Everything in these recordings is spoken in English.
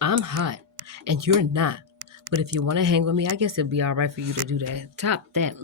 I'm hot and you're not. But if you want to hang with me, I guess it'd be all right for you to do that. Top that.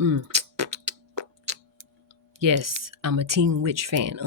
Yes, I'm a Teen Witch fan.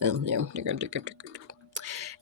Yeah.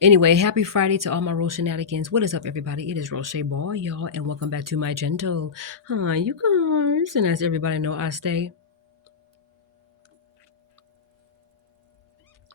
Anyway, happy Friday to all my Roche shenanigans. What is up, everybody? It is Roche Ball, y'all, and welcome back to my gentle. Hi, you guys. And as everybody know, I stay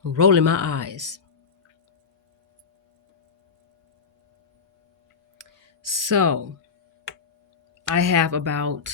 rolling my eyes. So, I have about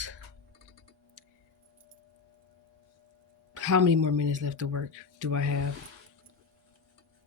how many more minutes left to work do I have?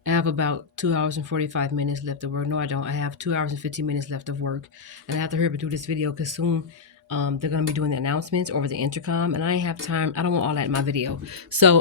I have about 2 hours and 45 minutes left of work. No, I don't. I have 2 hours and 15 minutes left of work. And I have to hurry up and do this video because soon they're going to be doing the announcements over the intercom. And I ain't have time. I don't want all that in my video. So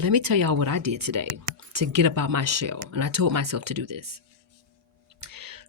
let me tell y'all what I did today to get up out my shell. And I told myself to do this.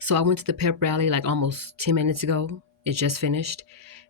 So I went to the pep rally like almost 10 minutes ago. It just finished.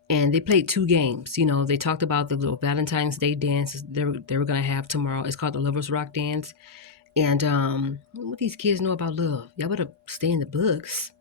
And they played 2 games. You know, they talked about the little Valentine's Day dance they were going to have tomorrow. It's called the Lovers Rock Dance. And what these kids know about love? Y'all better stay in the books.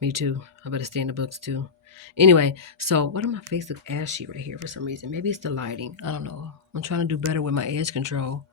Me too. I better stay in the books too. Anyway, so why do my face look ashy right here for some reason? Maybe it's the lighting. I don't know. I'm trying to do better with my edge control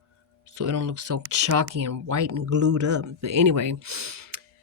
so it don't look so chalky and white and glued up. But anyway,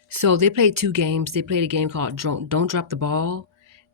so they played 2 games. They played a game called Don't Drop the Ball.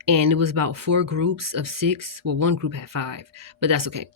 And it was about 4 groups of 6. Well, one group had 5, but that's okay.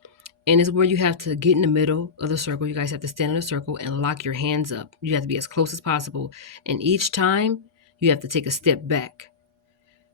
And it's where you have to get in the middle of the circle. You guys have to stand in a circle and lock your hands up. You have to be as close as possible. And each time you have to take a step back.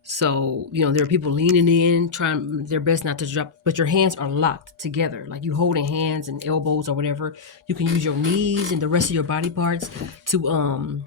So, you know, there are people leaning in, trying their best not to drop, but your hands are locked together. Like you holding hands and elbows or whatever. You can use your knees and the rest of your body parts to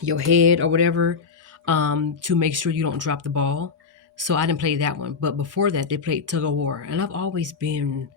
your head or whatever to make sure you don't drop the ball. So I didn't play that one. But before that, they played tug of war. And I've always been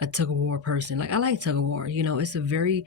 a tug of war person. Like I like tug of war. You know, it's a very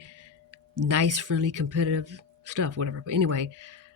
nice, friendly, competitive stuff, whatever. But anyway,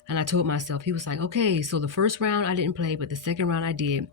and I told myself, he was like, okay, so the first round I didn't play, but the second round I did.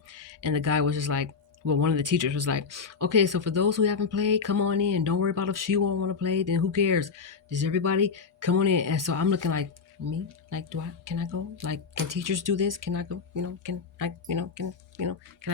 And the guy was just like, well, one of the teachers was like, okay, so for those who haven't played, come on in. Don't worry about if she won't want to play, then who cares? Does everybody come on in? And so I'm looking like, me? Like, can I go? Like, can teachers do this? Can I go? You know, can I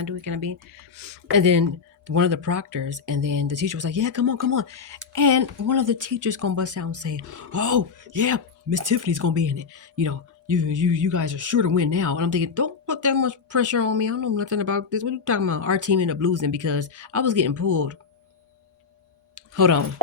do it? Can I be? And then one of the proctors, and then the teacher was like, yeah, come on. And one of the teachers gonna bust out and say, oh, yeah, Miss Tiffany's gonna be in it. You know, you guys are sure to win now. And I'm thinking, don't put that much pressure on me. I don't know nothing about this. What are you talking about? Our team ended up losing because I was getting pulled. Hold on.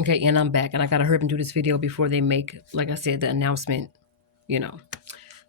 Okay, and I'm back, and I gotta hurry up and do this video before they make, like I said, the announcement. You know,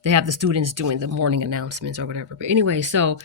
they have the students doing the morning announcements or whatever. But anyway, so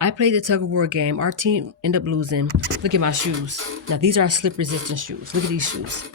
I played the tug of war game. Our team ended up losing. Look at my shoes. Now these are slip resistant shoes. Look at these shoes.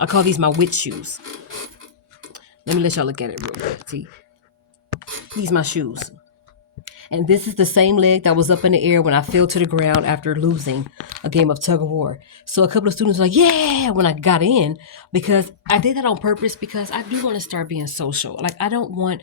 I call these my witch shoes. Let me let y'all look at it real quick. See, these my shoes. And this is the same leg that was up in the air when I fell to the ground after losing a game of tug of war. So a couple of students were like, yeah, when I got in, because I did that on purpose because I do want to start being social. Like I don't want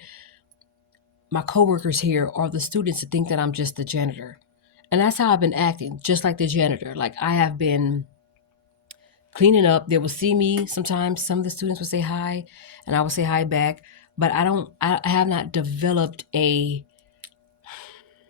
my coworkers here or the students to think that I'm just the janitor. And that's how I've been acting, just like the janitor. Like I have been cleaning up. They will see me sometimes. Some of the students will say hi and I will say hi back. But I have not developed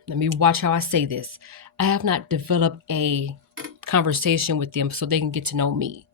let me watch how I say this. I have not developed a conversation with them so they can get to know me.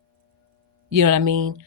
You know what I mean?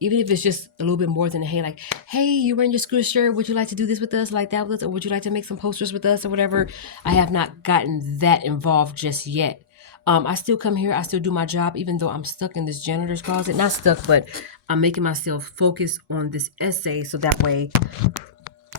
Even if it's just a little bit more than, hey, like, hey, you're wearing your school shirt. Would you like to do this with us, like that with us? Or would you like to make some posters with us or whatever? I have not gotten that involved just yet. I still come here. I still do my job, even though I'm stuck in this janitor's closet. Not stuck, but I'm making myself focus on this essay so that way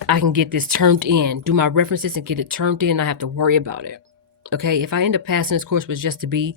I can get this turned in, do my references and get it turned in. I have to worry about it. Okay. If I end up passing this course with just a B,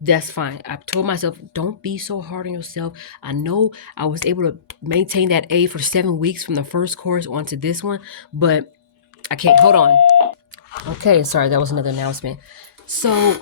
that's fine. I told myself, don't be so hard on yourself. I know I was able to maintain that A for 7 weeks from the first course onto this one, but I can't. Hold on. Okay. Sorry. That was another announcement. So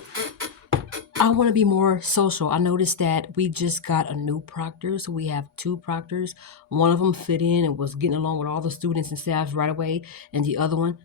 I want to be more social. I noticed that we just got a new proctor. So we have 2 proctors. One of them fit in and was getting along with all the students and staff right away. And the other one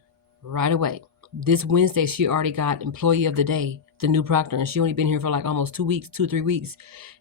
right away. This Wednesday, she already got employee of the day the new proctor, and she only been here for like almost 2 weeks, 2 or 3 weeks.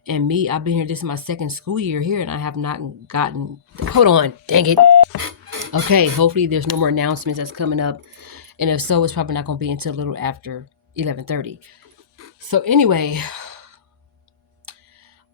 And me, I've been here, this is my second school year here, and I have not gotten, hold on, dang it. Okay, hopefully there's no more announcements that's coming up. And if so, it's probably not going to be until a little after 11:30. So anyway,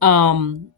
I'm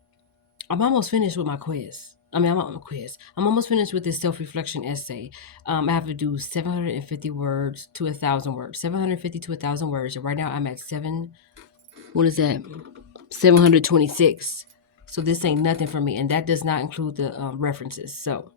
almost finished with my quiz. I'm on a quiz. I'm almost finished with this self-reflection essay. I have to do 750 words to 1,000 words. 750 to 1,000 words. And right now I'm at 726. So this ain't nothing for me. And that does not include the references. So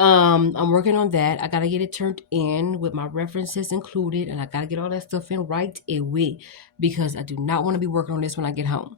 I'm working on that. I gotta get it turned in with my references included, and I gotta get all that stuff in right away because I do not want to be working on this when I get home.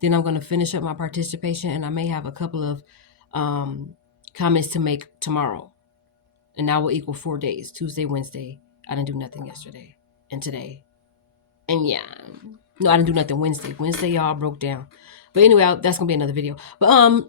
Then I'm gonna finish up my participation, and I may have a couple of comments to make tomorrow, and that will equal 4 days: Tuesday, Wednesday. I didn't do nothing yesterday and today, and yeah, no, I didn't do nothing Wednesday. Wednesday, y'all broke down. But anyway, that's gonna be another video. But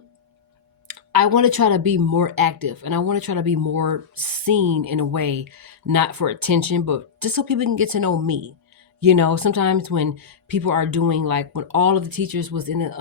I want to try to be more active, and I want to try to be more seen in a way, not for attention, but just so people can get to know me. You know, sometimes when people are doing, like when all of the teachers was in the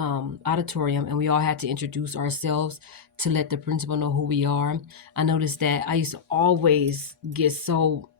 auditorium and we all had to introduce ourselves to let the principal know who we are, I noticed that I used to always get so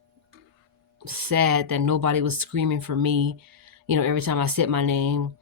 sad that nobody was screaming for me, you know, every time I said my name.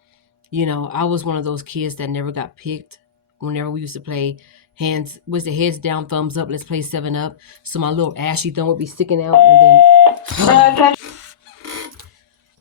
You know, I was one of those kids that never got picked whenever we used to play hands, was the heads down, thumbs up, let's play 7-Up. So my little ashy thumb would be sticking out, and then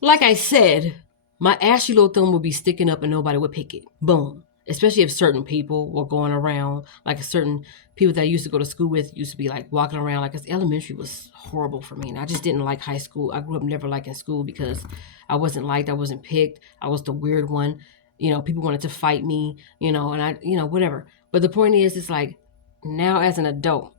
like I said, my ashy little thumb would be sticking up and nobody would pick it. Boom. Especially if certain people were going around, like certain people that I used to go to school with used to be like walking around, like, cause elementary was horrible for me. And I just didn't like high school. I grew up never liking school because I wasn't liked, I wasn't picked. I was the weird one. You know, people wanted to fight me, you know, and I, you know, whatever. But the point is, it's like now as an adult,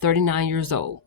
39 years old,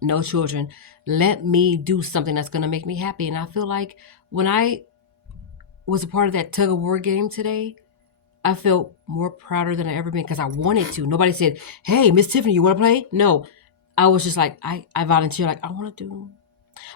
no children, let me do something that's going to make me happy. And I feel like when I was a part of that tug of war game today, I felt more prouder than I ever been because I wanted to. Nobody said, hey, Miss Tiffany, you want to play? No. I was just like, I volunteer, like, I want to do.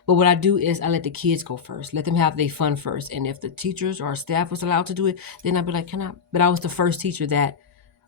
But what I do is I let the kids go first. Let them have their fun first. And if the teachers or staff was allowed to do it, then I'd be like, can I? But I was the first teacher that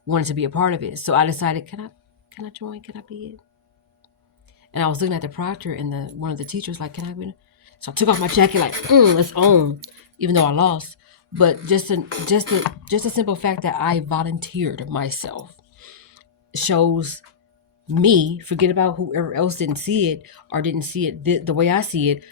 wanted to be a part of it. So I decided, can I join? Can I be it? And I was looking at the proctor, and one of the teachers like, can I be? So I took off my jacket, like, let's own, even though I lost. But just a simple fact that I volunteered myself shows me, forget about whoever else didn't see it or didn't see it the way I see it.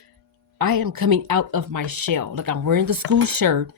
I am coming out of my shell. Like, I'm wearing the school shirt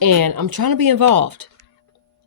and I'm trying to be involved.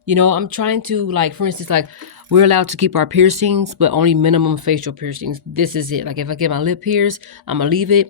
You know, I'm trying to, like, for instance, like, we're allowed to keep our piercings, but only minimum facial piercings. This is it. Like, if I get my lip pierced, I'm going to leave it.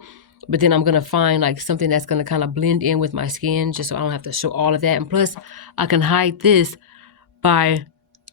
But then I'm going to find, like, something that's going to kind of blend in with my skin just so I don't have to show all of that. And plus, I can hide this by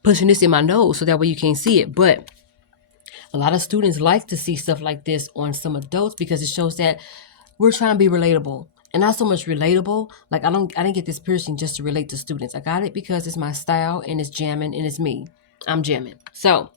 pushing this in my nose so that way you can't see it. But a lot of students like to see stuff like this on some adults because it shows that we're trying to be relatable. And not so much relatable. Like, I didn't get this piercing just to relate to students. I got it because it's my style and it's jamming and it's me. I'm jamming. So,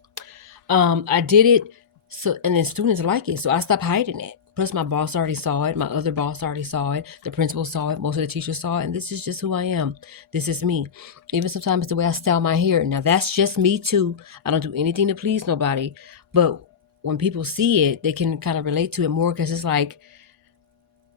I did it. So, and then students like it. So I stopped hiding it. Plus my boss already saw it. My other boss already saw it. The principal saw it. Most of the teachers saw it. And this is just who I am. This is me. Even sometimes the way I style my hair. Now that's just me too. I don't do anything to please nobody. But when people see it, they can kind of relate to it more because it's like,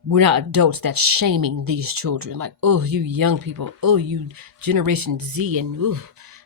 we're not adults that's shaming these children. Like, oh, you young people. Oh, you Generation Z. And ooh,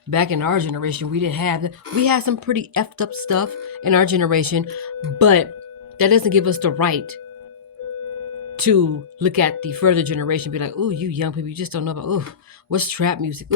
back in our generation, we didn't have, we had some pretty effed up stuff in our generation. But that doesn't give us the right to look at the further generation and be like, oh, you young people, you just don't know about, oh, what's trap music?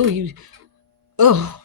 Oh,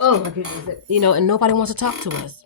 my goodness. You know, and nobody wants to talk to us.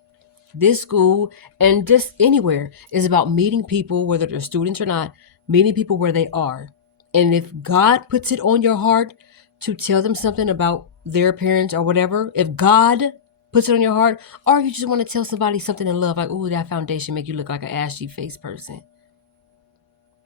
This school and just anywhere is about meeting people, whether they're students or not, meeting people where they are. And if God puts it on your heart to tell them something about their parents or whatever, if God puts it on your heart, or you just want to tell somebody something in love, like, oh, that foundation make you look like an ashy face person.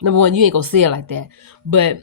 Number one, you ain't gonna say it like that. But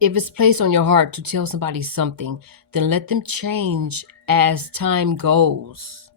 if it's placed on your heart to tell somebody something, then let them change as time goes.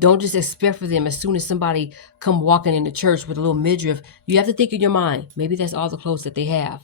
Don't just expect for them as soon as somebody come walking into church with a little midriff. You have to think in your mind, maybe that's all the clothes that they have.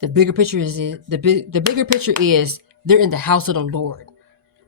The bigger picture is the bigger picture is they're in the house of the Lord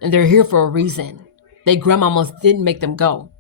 and they're here for a reason. They grandmamas didn't make them go.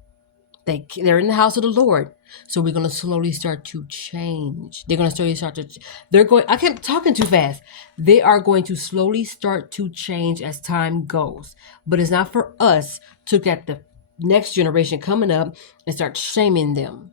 They're in the house of the Lord. So we're going to slowly start to change. They're going to slowly start to, they're going, I kept talking too fast. They are going to slowly start to change as time goes. But it's not for us to get the next generation coming up and start shaming them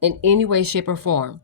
in any way, shape, or form.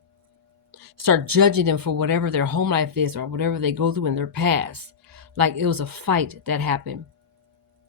Start judging them for whatever their home life is or whatever they go through in their past. Like it was a fight that happened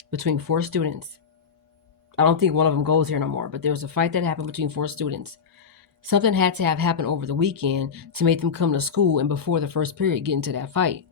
between 4 students. I don't think one of them goes here no more, but there was a fight that happened between 4 students. Something had to have happened over the weekend to make them come to school and before the first period get into that fight.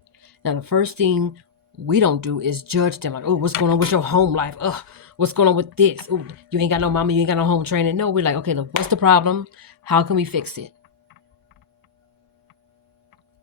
Now, the first thing we don't do is judge them like, oh, what's going on with your home life? Ugh, what's going on with this? Oh, you ain't got no mama, you ain't got no home training. No, we're like, okay, look, what's the problem? How can we fix it?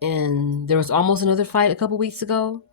And there was almost another fight a couple weeks ago,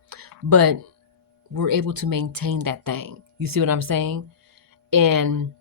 but we're able to maintain that thing. You see what I'm saying? And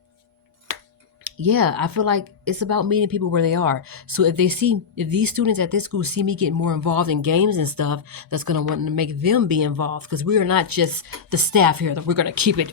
yeah, I feel like it's about meeting people where they are. So if these students at this school see me get more involved in games and stuff, that's going to want to make them be involved because we are not just the staff here that we're going to keep it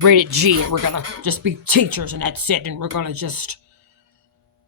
rated G and we're going to just be teachers and that's it. And we're going to just,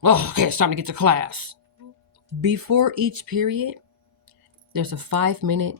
oh, okay, it's time to get to class. Before each period, there's a 5-minute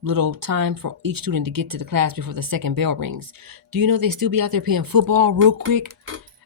little time for each student to get to the class before the second bell rings. Do you know they still be out there playing football real quick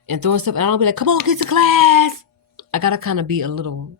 and throwing stuff? And I'll be like, come on, get to class. I got to kind of be a little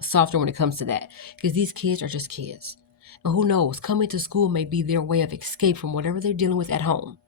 softer when it comes to that because these kids are just kids. And who knows, coming to school may be their way of escape from whatever they're dealing with at home.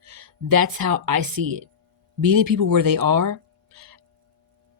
That's how I see it. Meeting people where they are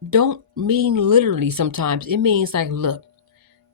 don't mean literally sometimes. It means like, look,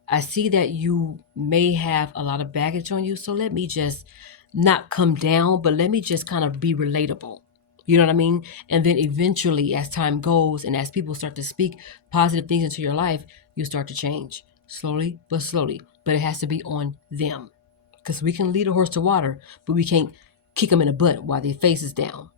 I see that you may have a lot of baggage on you, so let me just not come down, but let me just kind of be relatable. You know what I mean? And then eventually, as time goes and as people start to speak positive things into your life, you start to change slowly but slowly. But it has to be on them because we can lead a horse to water, but we can't kick them in the butt while their face is down.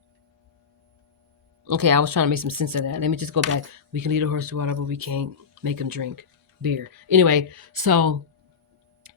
Okay, I was trying to make some sense of that. Let me just go back. We can lead a horse to water, but we can't make them drink beer. Anyway, so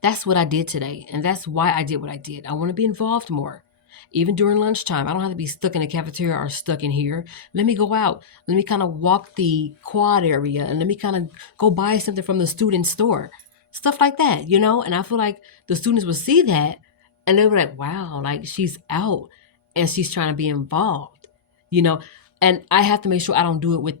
that's what I did today. And that's why I did what I did. I want to be involved more. Even during lunchtime, I don't have to be stuck in the cafeteria or stuck in here. Let me go out. Let me kind of walk the quad area and let me kind of go buy something from the student store. Stuff like that, you know? And I feel like the students will see that and they were like, wow, like she's out and she's trying to be involved, you know? And I have to make sure I don't do it with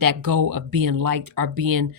that goal of being liked or being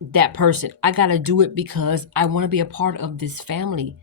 that person. I got to do it because I want to be a part of this family.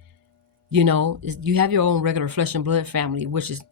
You know, you have your own regular flesh and blood family, which is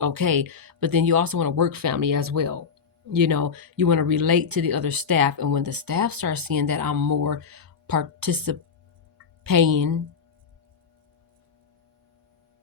okay. But then you also want a work family as well. You know, you want to relate to the other staff. And when the staff starts seeing that I'm more participating,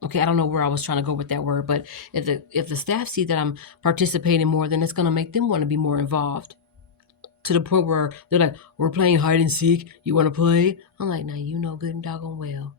okay, I don't know where I was trying to go with that word, but if the staff see that I'm participating more, then it's going to make them want to be more involved. To the point where they're like, we're playing hide and seek. You want to play? I'm like, now you know good and doggone well,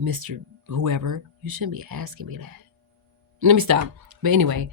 Mr. Whoever, you shouldn't be asking me that. Let me stop. But anyway,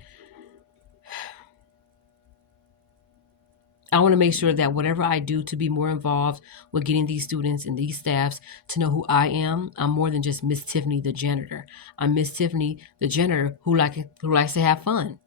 I want to make sure that whatever I do to be more involved with getting these students and these staffs to know who I am, I'm more than just Miss Tiffany, the janitor. I'm Miss Tiffany, the janitor who likes to have fun.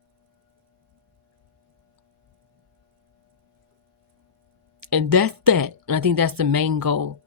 And that's that. And I think that's the main goal,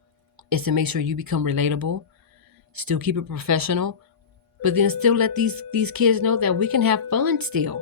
is to make sure you become relatable, still keep it professional, but then still let these kids know that we can have fun still.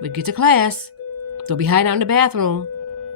But get to class. Don't be hiding out in the bathroom.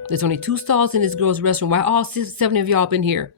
There's only 2 stalls in this girl's restroom. Why all 7 of y'all up in here?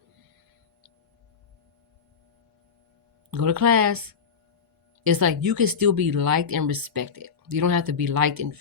Go to class. It's like you can still be liked and respected. You don't have to be liked and,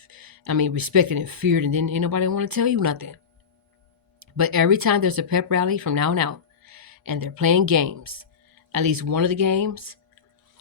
respected and feared, and then ain't nobody want to tell you nothing. But every time there's a pep rally from now on out, and they're playing games, at least one of the games,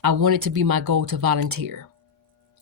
I want it to be my goal to volunteer.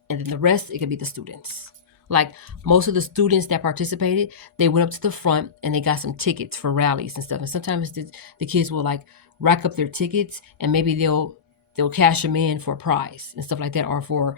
And then the rest, it could be the students. Like most of the students that participated, they went up to the front and they got some tickets for rallies and stuff. And sometimes the kids will like rack up their tickets and maybe they'll they'll cash them in for a prize and stuff like that, or for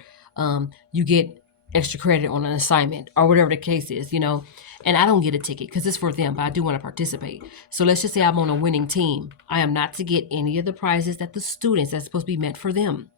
you get extra credit on an assignment or whatever the case is, you know. And I don't get a ticket because it's for them, but I do want to participate. So let's just say I'm on a winning team. I am not to get any of the prizes that the students that's supposed to be meant for them.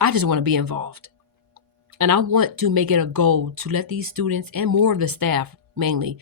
I just want to be involved. And I want to make it a goal to let these students and more of the staff mainly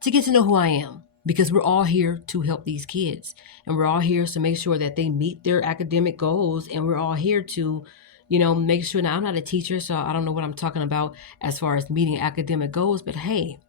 to get to know who I am, because we're all here to help these kids, and we're all here to make sure that they meet their academic goals, and we're all here to, you know, make sure. Now, I'm not a teacher, so I don't know what I'm talking about as far as meeting academic goals, but hey,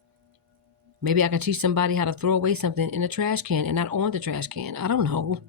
maybe I can teach somebody how to throw away something in a trash can and not on the trash can. I don't know.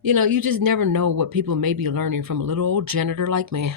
You know, you just never know what people may be learning from a little old janitor like me.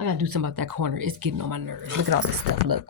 I gotta do something about that corner. It's getting on my nerves. Look at all this stuff. Look.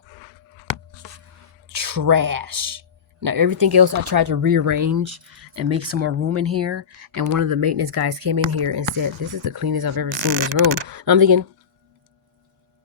Trash. Now, everything else I tried to rearrange and make some more room in here. And one of the maintenance guys came in here and said, "This is the cleanest I've ever seen this room." I'm thinking,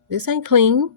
this ain't clean.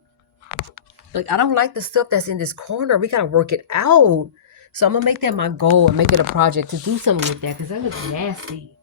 Like, I don't like the stuff that's in this corner. We gotta work it out. So I'm gonna make that my goal and make it a project to do something with that, because that looks nasty.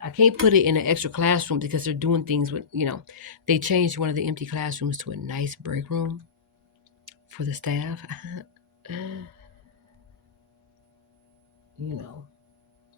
I can't put it in an extra classroom because they're doing things with, you know, they changed one of the empty classrooms to a nice break room for the staff. You know,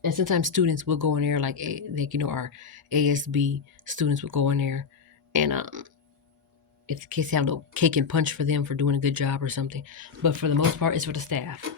and sometimes students will go in there, like you know, our ASB students will go in there, and if in case they have a little cake and punch for them for doing a good job or something. But for the most part, it's for the staff.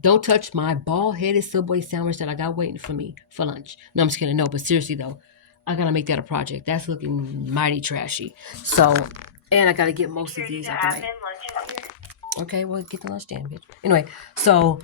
Don't touch my bald-headed Subway sandwich that I got waiting for me for lunch. No, I'm just kidding. No, but seriously though, I gotta make that a project. That's looking mighty trashy. So, and I gotta get most of these out the way. Okay, well, get the lunch then, bitch. Anyway, so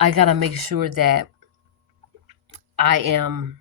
I gotta make sure that I am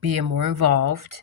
being more involved.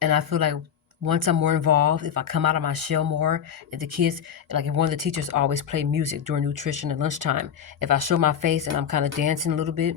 And I feel like once I'm more involved, if I come out of my shell more, if the kids, like if one of the teachers always play music during nutrition and lunchtime, if I show my face and I'm kind of dancing a little bit,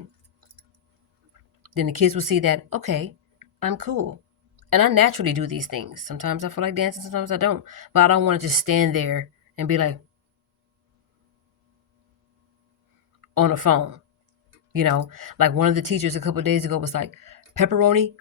then the kids will see that, okay, I'm cool. And I naturally do these things. Sometimes I feel like dancing, sometimes I don't. But I don't want to just stand there and be like on a phone. You know, like one of the teachers a couple of days ago was like, pepperoni.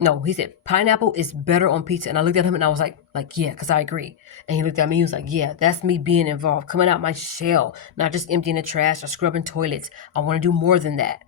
No, he said pineapple is better on pizza. And I looked at him and I was like, yeah, because I agree. And he looked at me, he was like, yeah, that's me being involved, coming out my shell, not just emptying the trash or scrubbing toilets. I want to do more than that.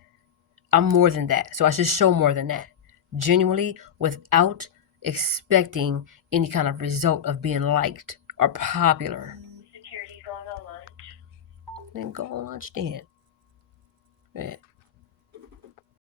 I'm more than that. So I should show more than that. Genuinely, without expecting any kind of result of being liked or popular. Security going on lunch. Then go on lunch then. Yeah.